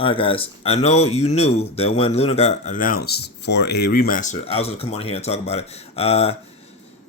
Alright guys, I know you knew that when Lunar got announced for a remaster, I was going to come on here and talk about it.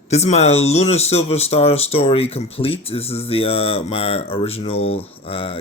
This is my Lunar Silver Star story complete. This is the my original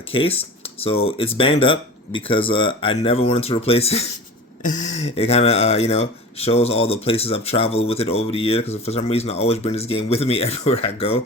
case. So it's banged up because I never wanted to replace it. It kind of, shows all the places I've traveled with it over the years, because for some reason I always bring this game with me everywhere I go,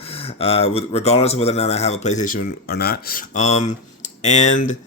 regardless of whether or not I have a PlayStation or not. And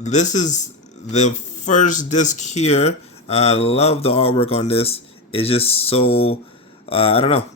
this is the first disc here. I love the artwork on this. It's just so, I don't know.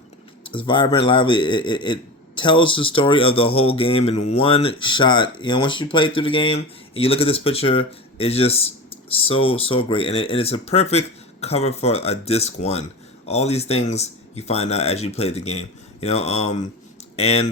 It's vibrant, lively. It tells the story of the whole game in one shot. Once you play through the game and you look at this picture, it's just so great. And it's a perfect cover for a disc one. All these things you find out as you play the game. And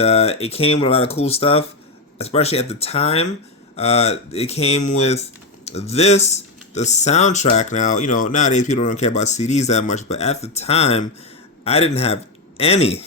it came with a lot of cool stuff, especially at the time. It came with the soundtrack. Now, nowadays people don't care about CDs that much, but at the time, I didn't have any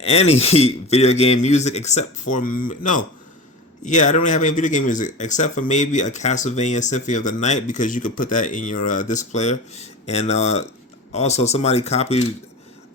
video game music except for, I don't really have any video game music except for maybe a Castlevania Symphony of the Night, because you could put that in your disc player. And also somebody copied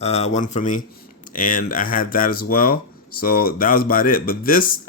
one for me, and I had that as well. So that was about it. But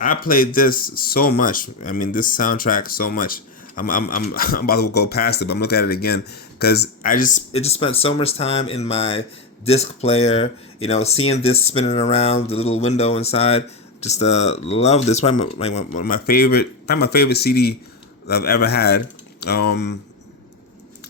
I played this so much. I mean, this soundtrack so much. I'm about to go past it, but I'm looking at it again because it just spent so much time in my disc player. Seeing this spinning around the little window inside. Just love this. Probably my favorite CD I've ever had. And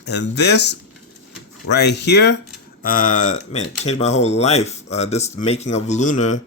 this right here, changed my whole life. This Making of Lunar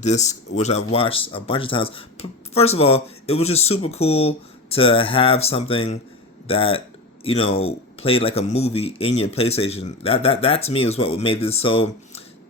disc, which I've watched a bunch of times. First of all, it was just super cool to have something that played like a movie in your PlayStation. That to me was what made this so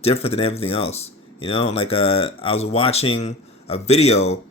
different than everything else. I was watching a video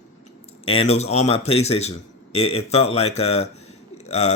and it was on my PlayStation. It felt like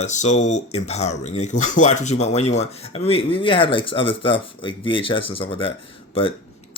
so empowering. You can watch what you want when you want. I mean, we had like other stuff like VHS and stuff like that, but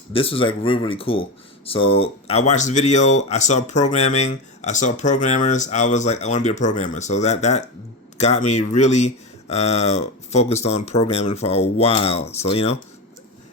this was like really cool. So I watched the video. I saw programming. I saw programmers. I was like, I want to be a programmer. So that got me really focused on programming for a while. So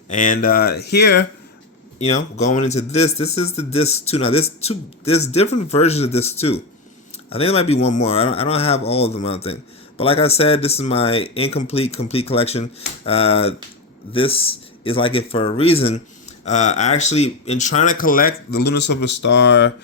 and here, going into this is the disc 2. Now there's different versions of disc 2. I think there might be one more. I don't have all of them, I don't think. But like I said, this is my complete collection. This is like it for a reason. I actually, in trying to collect the Lunar Silver Star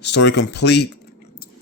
story complete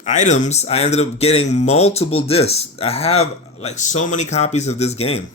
items, I ended up getting multiple discs. I have like so many copies of this game.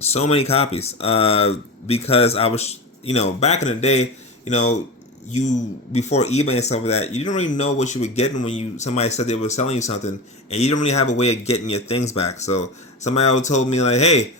So many copies. Because I was, back in the day, before eBay and stuff like that, you didn't really know what you were getting when somebody said they were selling you something, and you didn't really have a way of getting your things back. So somebody always told me like, hey,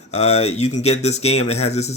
you can get this game that has this,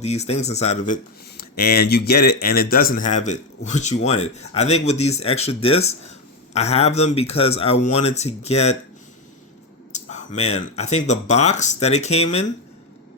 these things inside of it, and you get it, and it doesn't have it what you wanted. I think with these extra discs, I have them because I wanted to get, I think the box that it came in,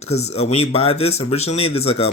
because when you buy this originally, there's like a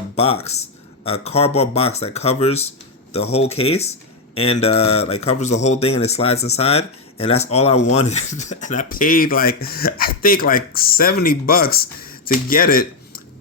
cardboard box that covers the whole case and like covers the whole thing, and it slides inside, and that's all I wanted. And I paid I think like $70 to get it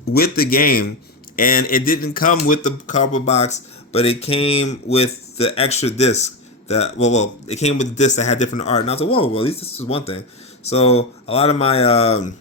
with the game, and it didn't come with the cardboard box, but it came with the extra disc. It came with the disc that had different art, and I was like, whoa, well, at least this is one thing. So a lot of my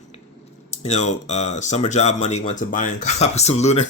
summer job money went to buying copies of Lunar.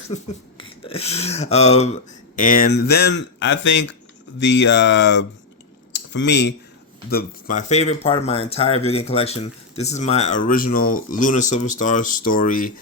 And then I think for me, my favorite part of my entire video game collection, this is my original Lunar Silver Star story.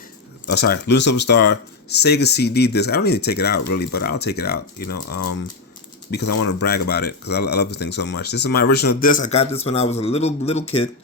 Lunar Silver Star Sega CD disc. I don't need to take it out really, but I'll take it out, because I want to brag about it, because I love this thing so much. This is my original disc. I got this when I was a little kid,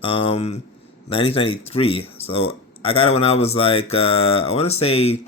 1993. So I got it when I was like, I want to say,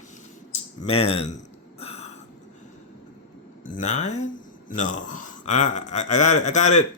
9? No, I got it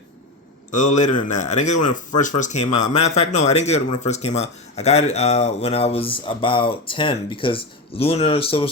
a little later than that. I didn't get it when it first came out. Matter of fact, no, I didn't get it when it first came out. I got it when I was about 10, because Lunar 2 for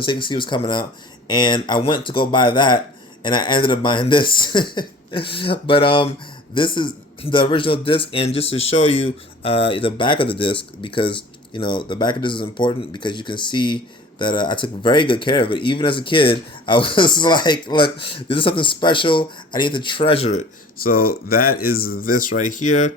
Sega CD was coming out, and I went to go buy that, and I ended up buying this. But this is the original disc, and just to show you the back of the disc, because the back of this is important because you can see that I took very good care of it. Even as a kid, I was like, "Look, this is something special. I need to treasure it." So that is this right here.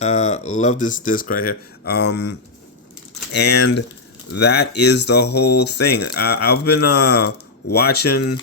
Love this disc right here. And that is the whole thing. I've been watching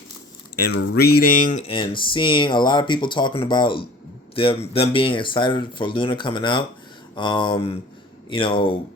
and reading and seeing a lot of people talking about them being excited for Luna coming out, um, you know,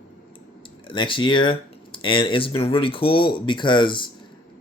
next year, and it's been really cool because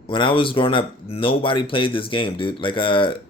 when I was growing up, nobody played this game, dude. Like,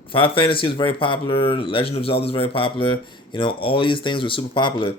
Final Fantasy was very popular, Legend of Zelda was very popular. All these things were super popular,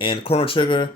and Chrono Trigger.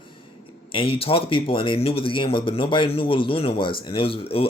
And you talk to people and they knew what the game was, but nobody knew what Luna was. And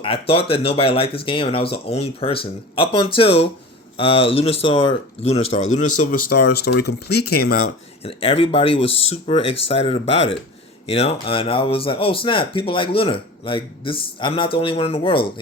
I thought that nobody liked this game, and I was the only person up until Lunar Silver Star Story Complete came out, and everybody was super excited about it. And I was like, oh snap, people like Luna, like this. I'm not the only one in the world.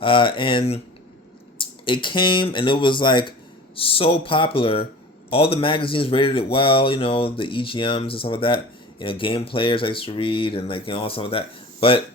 And it came and it was like so popular. All the magazines rated it well, the EGMs and stuff like that. Game Players I used to read, and all some of that. But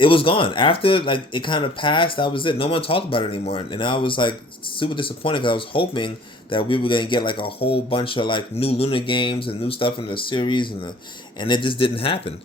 it was gone after it kind of passed. That was it. No one talked about it anymore, and I was like super disappointed because I was hoping that we were gonna get a whole bunch of new Luna games and new stuff in the series, and it just didn't happen.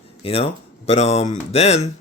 But then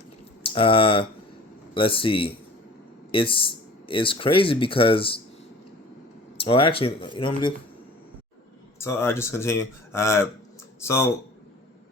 let's see, it's crazy because actually, you know what I'm gonna do. So just continue. So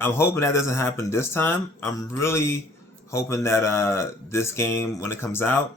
I'm hoping that doesn't happen this time. I'm really hoping that this game, when it comes out,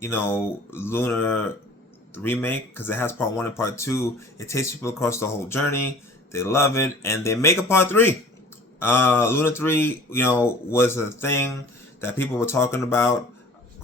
Lunar remake, because it has part 1 and part 2, it takes people across the whole journey. They love it, and they make a part 3. Luna 3, was a thing that people were talking about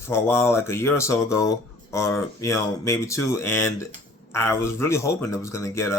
for a while, like a year or so ago, or maybe 2, and I was really hoping it was gonna get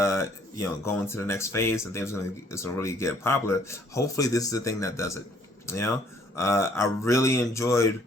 going to the next phase, and things it's gonna really get popular. Hopefully, this is the thing that does it. I really enjoyed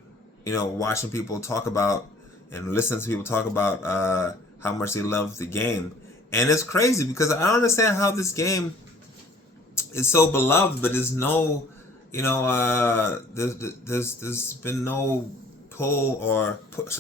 watching people talk about and listening to people talk about how much they love the game, and it's crazy because I don't understand how this game is so beloved, but there's no, there's been no pull or push.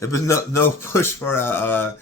There's been no push for a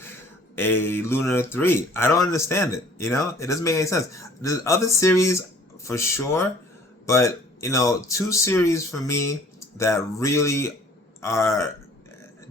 Lunar 3. I don't understand it. It doesn't make any sense. There's other series for sure, but 2 series for me that really are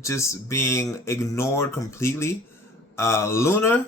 just being ignored completely. Lunar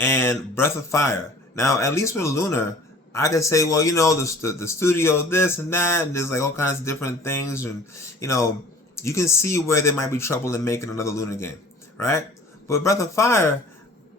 and Breath of Fire. Now, at least with Lunar, I can say, well, the studio, this and that, and there's all kinds of different things, and you can see where there might be trouble in making another Lunar game, right? But Breath of Fire,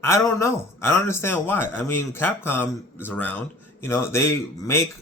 I don't know. I don't understand why. I mean, Capcom is around. They remake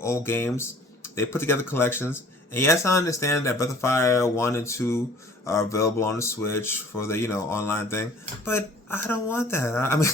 old games. They put together collections. And yes, I understand that Breath of Fire 1 and 2 are available on the Switch for the, online thing. But I don't want that. I mean,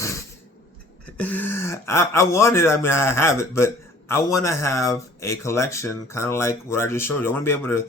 I want it. I mean, I have it. But I want to have a collection kind of like what I just showed you. I want to be able to,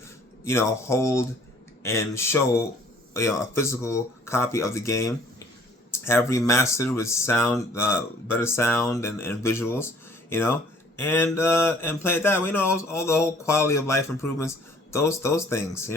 hold and show, a physical copy of the game. Have remastered with sound, better sound and visuals, and play it that way. All the whole quality of life improvements, those things,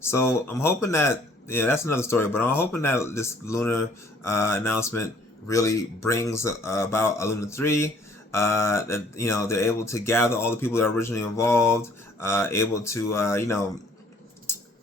So I'm hoping that that's another story. But I'm hoping that this Lunar announcement really brings about a Luna 3. That they're able to gather all the people that are originally involved, able to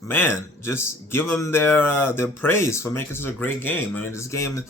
man, just give them their praise for making such a great game. I mean, this game,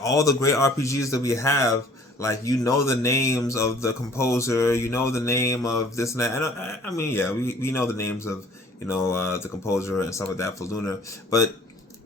all the great RPGs that we have, the names of the composer, the name of this and that. I mean, yeah, we know the names of the composer and stuff like that for Lunar, but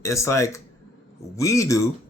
it's like we do.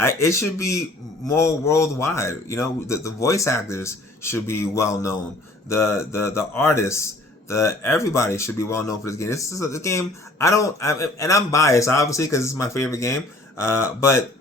It should be more worldwide. The voice actors should be well known. The artists. Everybody should be well known for this game. This is a game and I'm biased obviously because it's my favorite game. But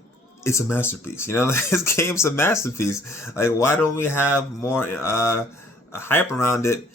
it's a masterpiece. This game's a masterpiece. Why don't we have more hype around it?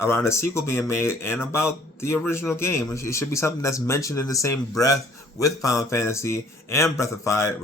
around a sequel being made and about the original game. It should be something that's mentioned in the same breath with Final Fantasy and Breath of Fire.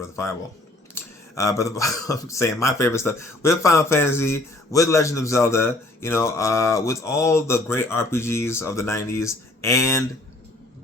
But I'm saying my favorite stuff with Final Fantasy, with Legend of Zelda, with all the great RPGs of the '90s and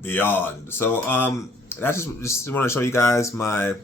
beyond. So that's just want to show you guys my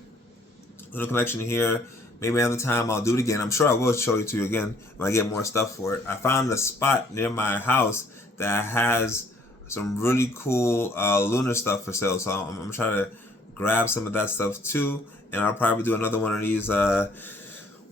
little collection here. Maybe another time I'll do it again. I'm sure I will show it to you again when I get more stuff for it. I found a spot near my house that has some really cool Lunar stuff for sale. So I'm trying to grab some of that stuff too. And I'll probably do another one of these when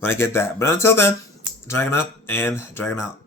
I get that. But until then, Dragon up and Dragon out.